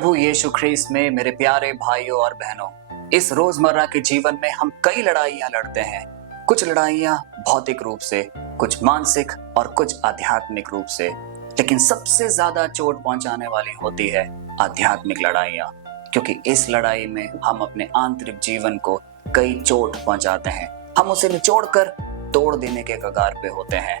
प्रभु यीशु ख्रीस्त में मेरे प्यारे भाइयों और बहनों, इस रोजमर्रा के जीवन में हम कई लड़ाइयां लड़ते हैं। कुछ लड़ाइयां भौतिक रूप से, कुछ मानसिक और कुछ आध्यात्मिक रूप से, लेकिन सबसे ज्यादा चोट पहुंचाने वाली होती है आध्यात्मिक लड़ाइयां, क्योंकि इस लड़ाई में हम अपने आंतरिक जीवन को कई चोट पहुंचाते हैं। हम उसे निचोड़कर तोड़ देने के कगार पे होते हैं,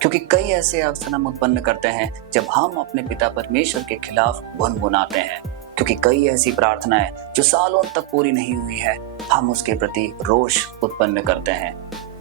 क्योंकि कई ऐसे अवसर हम उत्पन्न करते हैं जब हम अपने पिता परमेश्वर के खिलाफ गुनगुनाते हैं, क्योंकि कई ऐसी प्रार्थनाएं जो सालों तक पूरी नहीं हुई है, हम उसके प्रति रोष उत्पन्न करते हैं।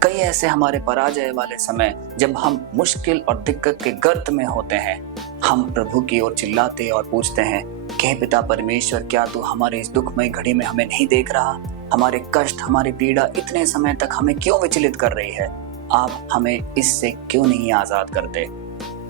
कई ऐसे हमारे पराजय वाले समय जब हम मुश्किल और दिक्कत के गर्त में होते हैं, हम प्रभु की ओर चिल्लाते और पूछते हैं कि हे पिता परमेश्वर, क्या तू हमारे इस दुखमय घड़ी में हमें नहीं देख रहा? हमारे कष्ट, हमारी पीड़ा इतने समय तक हमें क्यों विचलित कर रही है? आप हमें इससे क्यों नहीं आजाद करते?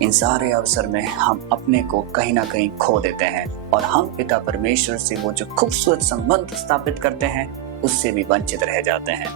इन सारे अवसर में हम अपने को कहीं ना कहीं खो देते हैं और हम पिता परमेश्वर से वो जो खूबसूरत संबंध स्थापित करते हैं उससे भी वंचित रह जाते हैं।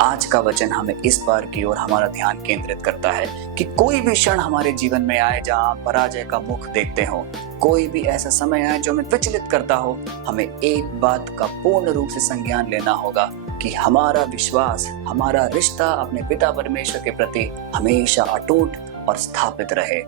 आज का वचन हमें इस बार की ओर हमारा ध्यान केंद्रित करता है कि कोई भी क्षण हमारे जीवन में आए जहां पराजय का मुख देखते हो, कोई भी ऐसा समय आए जो हमें विचलित करता हो, हमें एक बात का पूर्ण रूप से संज्ञान लेना होगा कि हमारा विश्वास, हमारा रिश्ता अपने पिता परमेश्वर के प्रति हमेशा अटूट और स्थापित रहे।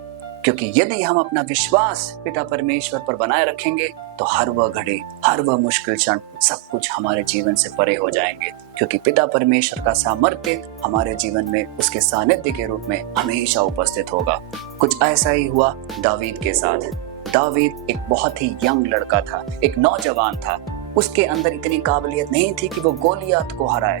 क्योंकि यदि हम अपना विश्वास पिता परमेश्वर पर बनाए रखेंगे तो हर वह घड़ी, हर वह मुश्किल क्षण, सब कुछ हमारे जीवन से परे हो जाएंगे, क्योंकि पिता परमेश्वर का सामर्थ्य हमारे जीवन में उसके सानिध्य के रूप में हमेशा उपस्थित होगा। कुछ ऐसा ही हुआ दावीद के साथ। दावीद एक बहुत ही यंग लड़का था, एक नौजवान था। उसके अंदर इतनी काबिलियत नहीं थी कि वो गोलियात को हराए,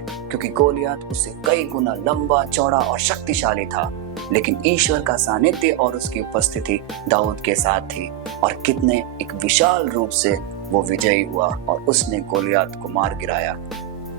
क्योंकि गोलियात उससे कई गुना लंबा, चौड़ा और शक्तिशाली था। लेकिन ईश्वर का सानिध्य और उसकी उपस्थिति दाऊद के साथ थी और कितने एक विशाल रूप से वो विजयी हुआ और उसने गोलियात को मार गिराया।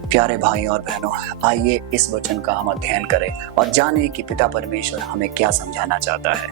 प्यारे भाई और बहनों, आइए इस वचन का हम अध्ययन करें और जानें कि पिता परमेश्वर हमें क्या समझाना चाहता है।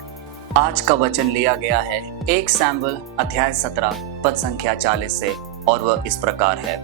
आज का वचन लिया गया है 1 शमूएल अध्याय 17 पद संख्या 40 से, और वह इस प्रकार है।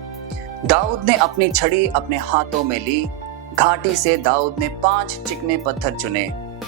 दाऊद ने अपनी छड़ी अपने हाथों में ली। घाटी से दाऊद ने 5 चिकने पत्थर चुने।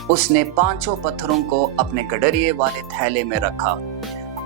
उसने 5 पत्थरों को अपने गडरिये वाले थैले में रखा।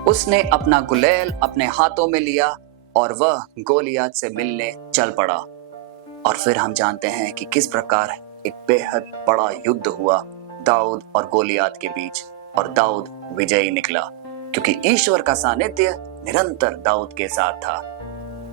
उसने अपना गुलेल अपने हाथों में लिया और वह गोलियात से मिलने चल पड़ा। और फिर हम जानते हैं कि किस प्रकार एक बेहद बड़ा युद्ध हुआ दाऊद और गोलियात के बीच, और दाऊद विजयी निकला, क्योंकि ईश्वर का सानिध्य निरंतर दाऊद के साथ था।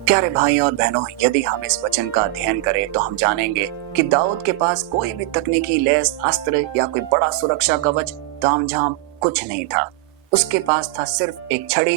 प्यारे भाई और बहनों, यदि हम इस वचन का अध्ययन करें तो हम जानेंगे कि दाऊद के पास कोई भी तकनीकी लैस, अस्त्र या कोई बड़ा सुरक्षा कवच, तामझाम कुछ नहीं था। उसके पास था सिर्फ एक छड़ी,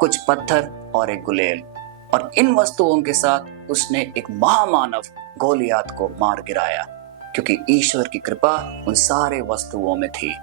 कुछ पत्थर और एक गुलेल, और इन वस्तुओं के साथ उसने एक महामानव गोलियात को मार गिराया, क्योंकि ईश्वर की कृपा उन सारे वस्तुओं में थी।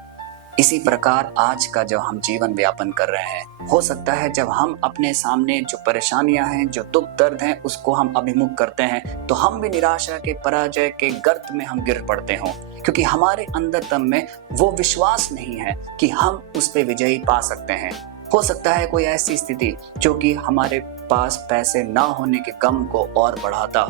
इसी प्रकार आज का जब हम जीवन व्यापन कर रहे हैं, हो सकता है जब हम अपने सामने जो परेशानियां हैं, जो दुख दर्द हैं, उसको हम अभिमुख करते हैं तो हम भी निराशा के, पराजय के गर्त में हम गिर पड़ते हों, क्योंकि हमारे अंदर तम में वो विश्वास नहीं है कि हम उस पे विजयी पा सकते हैं। हो सकता है कोई ऐसी स्थिति जो कि हमारे पास पैसे ना होने के गम को और बढ़ाता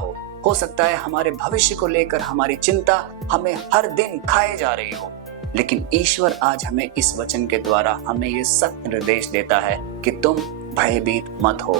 हो सकता है हमारे भविष्य को लेकर हमारी चिंता हमें हर दिन खाए जा रही हो। लेकिन ईश्वर आज हमें इस वचन के द्वारा हमें ये सत्य निर्देश देता है कि तुम भयभीत मत हो,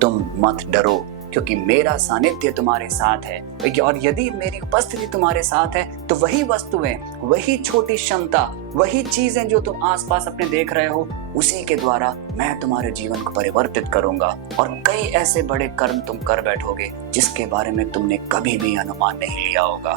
तुम मत डरो, क्योंकि मेरा सानिध्य तुम्हारे साथ है। और यदि मेरी उपस्थिति तुम्हारे साथ है तो वही वस्तुएं, वही छोटी क्षमता, वही चीजें जो तुम आसपास अपने देख रहे हो, उसी के द्वारा मैं तुम्हारे जीवन को परिवर्तित करूंगा और कई ऐसे बड़े कर्म तुम कर बैठोगे जिसके बारे में तुमने कभी भी अनुमान नहीं लिया होगा।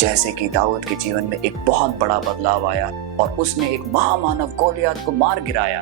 जैसे कि दाऊद के जीवन में एक बहुत बड़ा बदलाव आया और उसने एक महामानव गोलियात को मार गिराया,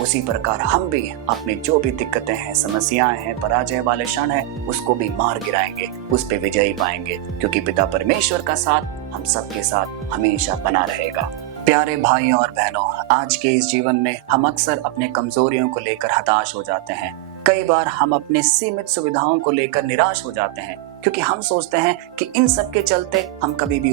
उसी प्रकार हम भी अपने जो भी दिक्कतें हैं, समस्याएं हैं, पराजय वाले क्षण हैं, उसको भी मार गिराएंगे, उस पे विजयी पाएंगे, क्योंकि पिता परमेश्वर का साथ हम सबके साथ हमेशा बना रहेगा। प्यारे भाई और बहनों, आज के इस जीवन में हम अक्सर अपने कमजोरियों को लेकर हताश हो जाते हैं। कई बार हम अपने सीमित सुविधाओं को लेकर निराश हो जाते हैं, क्योंकि हम सोचते हैं कि इन सब के चलते हम कभी भी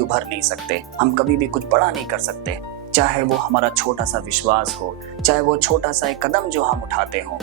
उभर नहीं सकते, हम कभी भी कुछ बड़ा नहीं कर सकते, चाहे वो हमारा छोटा सा विश्वास हो, चाहे वो छोटा सा एक कदम जो हम उठाते हो।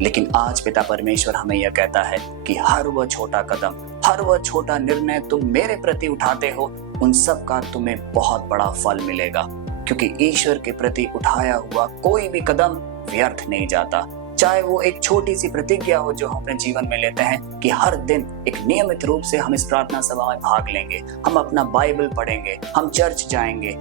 लेकिन आज पिता परमेश्वर हमें यह कहता है कि हर वह छोटा कदम, हर वह छोटा निर्णय तुम मेरे प्रति उठाते हो, उन सब का तुम्हें बहुत बड़ा फल मिलेगा, क्योंकि ईश्वर के प्रति उठाया हुआ कोई भी कदम व्यर्थ नहीं जाता। चाहे वो एक छोटी सी प्रतिज्ञा हो जो हम अपने जीवन में लेते हैं कि हर दिन एक नियमित रूप से हम इस प्रार्थना सभा में भाग लेंगे, हम अपना बाइबल पढ़ेंगे, हम चर्च जाएंगे,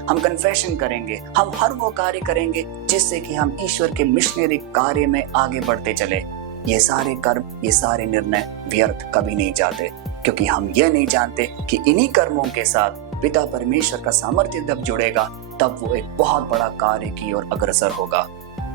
हम कन्फेशन करेंगे, हम हर वो कार्य करेंगे जिससे कि हम ईश्वर के मिशनरी कार्य में आगे बढ़ते चले। ये सारे कर्म, ये सारे निर्णय व्यर्थ कभी नहीं जाते, क्योंकि हम ये नहीं जानते कि इन्हीं कर्मों के साथ पिता परमेश्वर का सामर्थ्य जब जुड़ेगा तब वो एक बहुत बड़ा कार्य की ओर अग्रसर होगा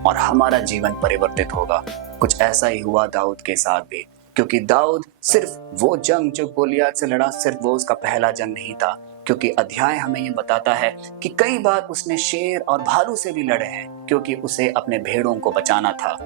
और हमारा जीवन परिवर्तित होगा। कुछ ऐसा ही हुआ दाऊद के साथ भी, क्योंकि दाऊद सिर्फ वो जंग जो गोलियत से लड़ा, सिर्फ वो उसका पहला जंग नहीं था, क्योंकि अध्याय हमें ये बताता है कि कई बार उसने शेर और भालू से भी लड़े हैं, क्योंकि उसे अपने भेड़ों को बचाना था।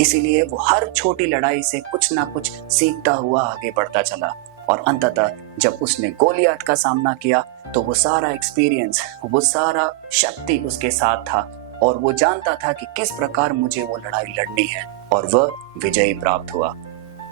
इसीलिए वो हर छोटी लड़ाई से कुछ ना कुछ सीखता हुआ आगे बढ़ता चला और अंततः जब उसने गोलियत का सामना किया तो वो सारा एक्सपीरियंस, वो सारा शक्ति उसके साथ था और वो जानता था कि किस प्रकार मुझे वो लड़ाई लड़नी है और वह विजयी प्राप्त हुआ।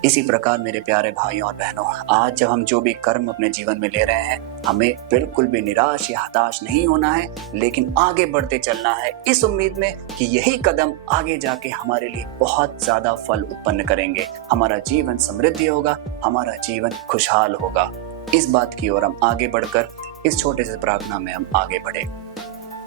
इसी प्रकार मेरे प्यारे भाइयों और बहनों, आज जब हम जो भी कर्म अपने जीवन में ले रहे हैं, हमें बिल्कुल भी निराश या हताश नहीं होना है, लेकिन आगे बढ़ते चलना है इस उम्मीद में कि यही कदम आगे जाके हमारे लिए बहुत ज्यादा फल उत्पन्न करेंगे, हमारा जीवन समृद्धि होगा, हमारा जीवन खुशहाल होगा। इस बात की ओर हम आगे बढ़कर इस छोटे से प्रार्थना में हम आगे बढ़े।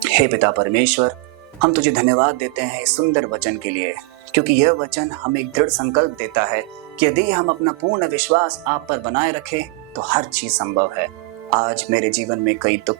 हे पिता परमेश्वर, हम तुझे धन्यवाद देते हैं इस सुंदर वचन के लिए, क्योंकि यह वचन हमें एक दृढ़ संकल्प देता है कि यदि हम अपना पूर्ण विश्वास आप पर बनाए रखें तो हर चीज संभव है। आज मेरे जीवन में कई दुख,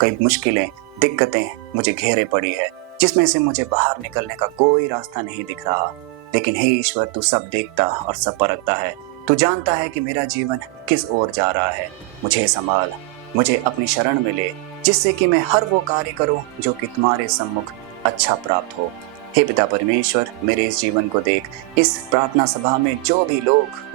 कई मुश्किलें, दिक्कतें मुझे घेरे पड़ी है, जिसमें से मुझे बाहर निकलने का कोई रास्ता नहीं दिख रहा। लेकिन हे ईश्वर, तू सब देखता और सब परखता है, तू जानता है कि मेरा जीवन किस ओर जा रहा है। मुझे संभाल, मुझे अपनी शरण में ले, जिससे कि मैं हर वो कार्य करूं जो कि तुम्हारे सम्मुख अच्छा प्राप्त हो। हे पिता परमेश्वर, मेरे इस जीवन को देख, इस प्रार्थना सभा में जो भी लोग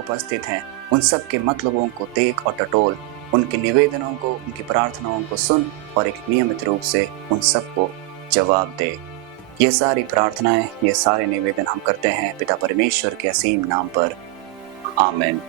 उपस्थित हैं उन सब के मतलबों को देख और टटोल, उनके निवेदनों को, उनकी प्रार्थनाओं को सुन और एक नियमित रूप से उन सबको जवाब दे। ये सारी प्रार्थनाएं, ये सारे निवेदन हम करते हैं पिता परमेश्वर के असीम नाम पर, आमीन।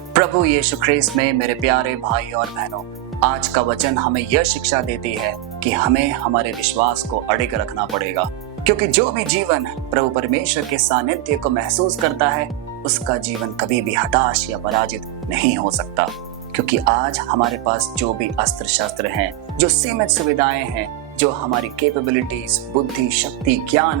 प्रभु यीशु ख्रीस्त में मेरे प्यारे भाई और बहनों, आज का वचन हमें यह शिक्षा देती है कि हमें हमारे विश्वास को अडिग रखना पड़ेगा, क्योंकि जो भी जीवन प्रभु परमेश्वर के सानिध्य को महसूस करता है उसका जीवन कभी भी हताश या पराजित नहीं हो सकता। क्योंकि आज हमारे पास जो भी अस्त्र शस्त्र हैं, जो सीमित सुविधाएं हैं, जो हमारी कैपेबिलिटीज, बुद्धि, शक्ति, ज्ञान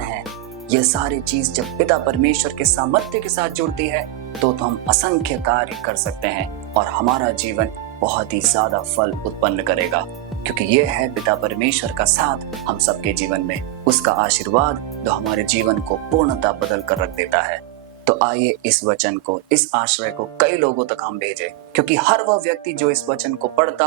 है, ये सारी चीज जब पिता परमेश्वर के सामर्थ्य के साथ जुड़ती है तो हम असंख्य कार्य कर सकते हैं और हमारा जीवन बहुत ही ज्यादा फल उत्पन्न करेगा, क्योंकि ये है पिता परमेश्वर का साथ हम सबके जीवन में, उसका आशीर्वाद जो हमारे जीवन को पूर्णतः बदल कर रख देता है। तो आइए इस वचन को, इस आश्रय को कई लोगों तक हम भेजें, क्योंकि हर वह व्यक्ति जो इस वचन को पढ़ता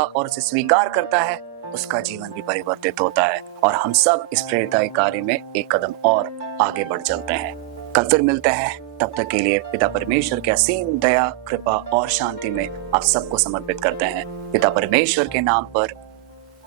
और उसे स्वीकार करता है उसका जीवन भी परिवर्तित होता है और हम सब इस प्रेरिताई कार्य में एक कदम और आगे बढ़ चलते हैं। कल फिर मिलते हैं, तब तक के लिए पिता परमेश्वर के असीम दया, कृपा और शांति में आप सबको समर्पित करते हैं। पिता परमेश्वर के नाम पर,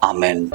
आमीन।